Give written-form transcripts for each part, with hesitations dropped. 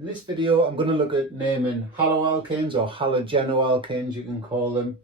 In this video, I'm going to look at naming haloalkanes or halogenoalkanes, you can call them.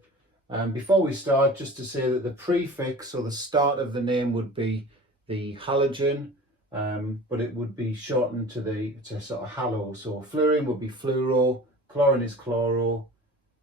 Before we start, just to say that the prefix or the start of the name would be the halogen, but it would be shortened to sort of halo. So fluorine would be fluoro, chlorine is chloro,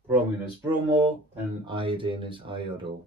bromine is bromo, and iodine is iodo.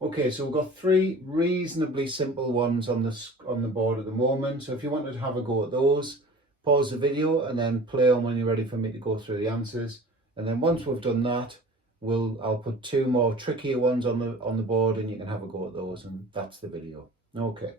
Okay, so we've got three reasonably simple ones on the board at the moment. So if you wanted to have a go at those, pause the video and then play on when you're ready for me to go through the answers. And then once we've done that, I'll put two more trickier ones on the board and you can have a go at those, and that's the video. Okay,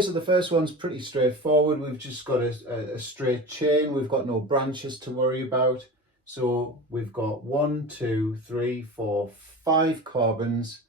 so the first one's pretty straightforward. We've just got a straight chain. We've got no branches to worry about. So we've got 1, 2, 3, 4, 5 carbons.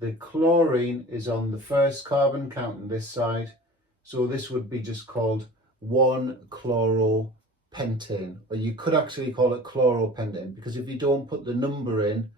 The chlorine is on the first carbon, counting this side. So this would be just called 1-chloropentane, or you could actually call it chloropentane, because if you don't put the number in,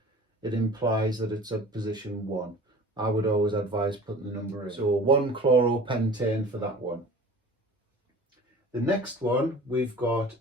it implies that it's at position 1. I would always advise putting the number in. So 1-chloropentane for that one. The next one, we've got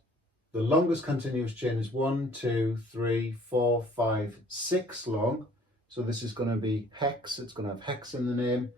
the longest continuous chain is 1, 2, 3, 4, 5, 6 long. So this is going to be hex. It's going to have hex in the name.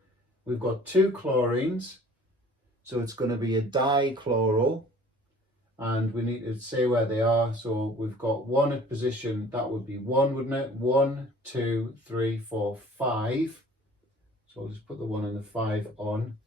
We've got 2 chlorines. So it's going to be a dichloro, and we need to say where they are. So we've got 1 at position, that would be 1, wouldn't it? 1, 2, 3, 4, 5. So I'll just put the 1 and the 5 on.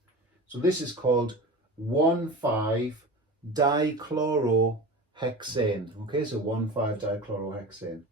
So this is called 1,5-dichlorohexane. Okay, so 1,5-dichlorohexane.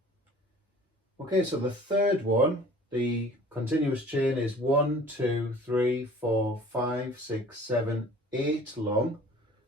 Okay, so the third one, the continuous chain is 1, 2, 3, 4, 5, 6, 7, 8 long.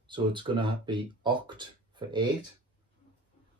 So it's going to be oct for 8.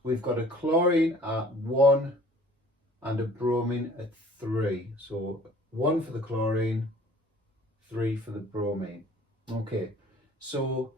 We've got a chlorine at 1 and a bromine at 3. So 1 for the chlorine, 3 for the bromine. Okay, so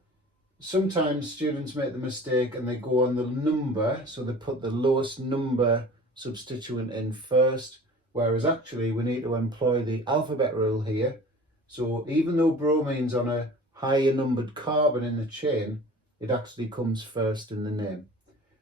sometimes students make the mistake and they go on the number. So they put the lowest number substituent in first, whereas actually we need to employ the alphabet rule here. So even though bromine's on a higher numbered carbon in the chain, it actually comes first in the name.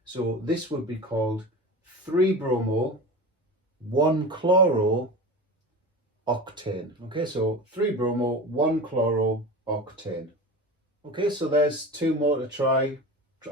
So this would be called 3-bromo 1-chlorooctane. Okay, so 3-bromo 1-chlorooctane. Okay, so there's 2 more to try.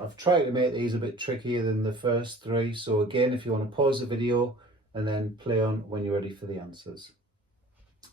I've tried to make these a bit trickier than the first 3. So again, if you want to pause the video and then play on when you're ready for the answers.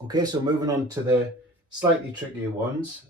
Okay, so moving on to the slightly trickier ones.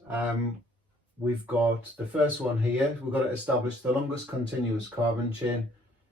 We've got the first one here. We've got to establish the longest continuous carbon chain.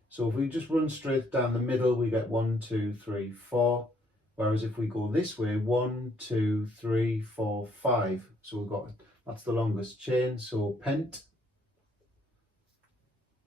So if we just run straight down the middle, we get 1, 2, 3, 4. Whereas if we go this way, 1, 2, 3, 4, 5. So we've got, that's the longest chain, so pent.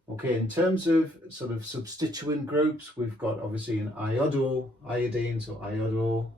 Okay, in terms of sort of substituent groups, we've got obviously an iodine, so iodo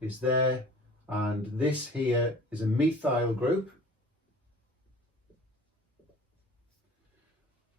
is there, and this here is a methyl group.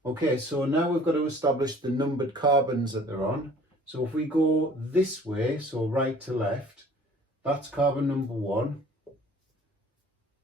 Okay, so now we've got to establish the numbered carbons that they're on. So if we go this way, so right to left, that's carbon number 1,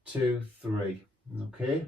2, 3. Okay,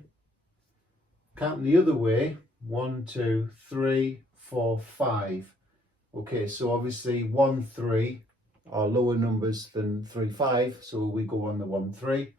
counting the other way, 1, 2, 3, 4, 5. Okay, so obviously 1, 3 are lower numbers than 3, 5, so we go on the 1, 3.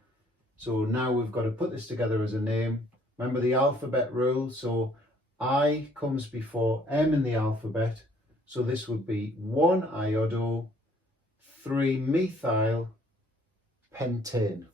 So now we've got to put this together as a name. Remember the alphabet rule, so I comes before M in the alphabet, so this would be 1-iodo 3-methyl-pentane.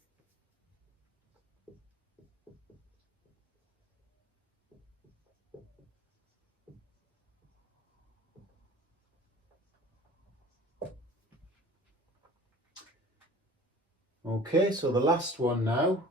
Okay, so the last one now.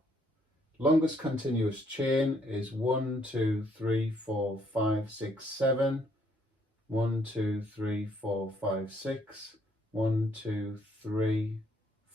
Longest continuous chain is 1, 2, 3, 4, 5, 6, 7. 1, 2, 3, 4, 5, 6. 1, 2, 3,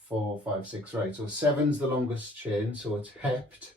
4, 5, 6. Right, so 7's the longest chain, so it's hept.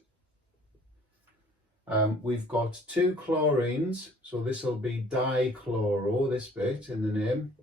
We've got 2 chlorines, so this will be dichloro, this bit in the name.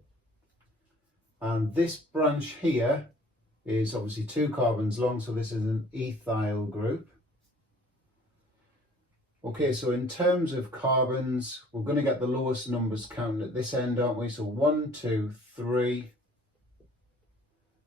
And this branch here is obviously 2 carbons long, so this is an ethyl group. Okay, so in terms of carbons, we're going to get the lowest numbers counted at this end, aren't we? So 1, 2, 3,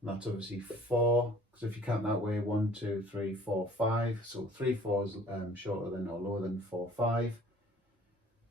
and that's obviously 4, because if you count that way, 1, 2, 3, 4, 5. So 3 4 is shorter than or lower than 4 5.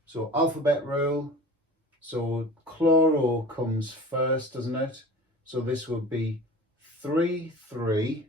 So alphabet rule. So chloro comes first, doesn't it? So this would be 3 3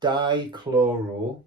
dichloro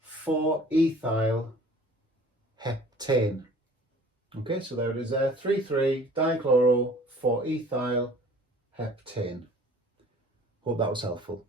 4 ethyl heptane. Okay, so there it is there, 3 3 dichloro 4 ethyl heptane. Hope that was helpful.